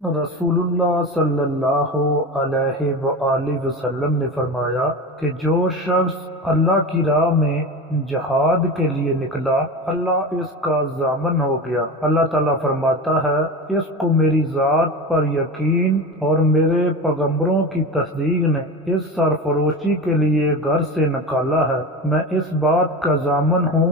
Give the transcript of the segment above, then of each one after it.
रसूलुल्लाह सल्लल्लाहु अलैहि वआलिहि वसल्लम ने फरमाया कि जो शख्स अल्लाह की राह में जहाद के लिए निकला, अल्लाह इसका जामन हो गया। अल्लाह ताला फरमाता है, इसको मेरी ज़ात पर यकीन और मेरे पैगंबरों की तस्दीक ने इस सरफरोशी के लिए घर से निकाला है। मैं इस बात का जामन हूँ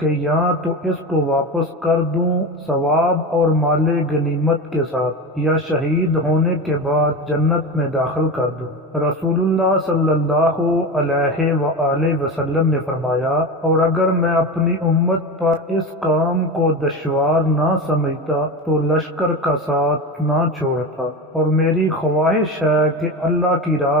कि या तो इसको वापस कर दूँ सवाब और माले गनीमत के साथ, या शहीद होने के बाद जन्नत में दाखिल कर दूँ। रसूलुल्लाह सल्लल्लाहु अलैहि वआलिहि वसल्लम ने फरमाया, और अगर मैं अपनी उम्मत पर इस काम को दुश्वार ना समझता तो लश्कर का साथ ना छोड़ता। और मेरी ख्वाहिश है कि अल्लाह की राह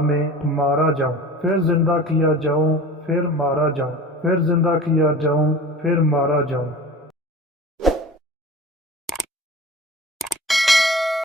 में मारा जाऊं, फिर जिंदा किया जाऊं, फिर मारा जाऊं, फिर जिंदा किया जाऊं, फिर मारा जाऊं।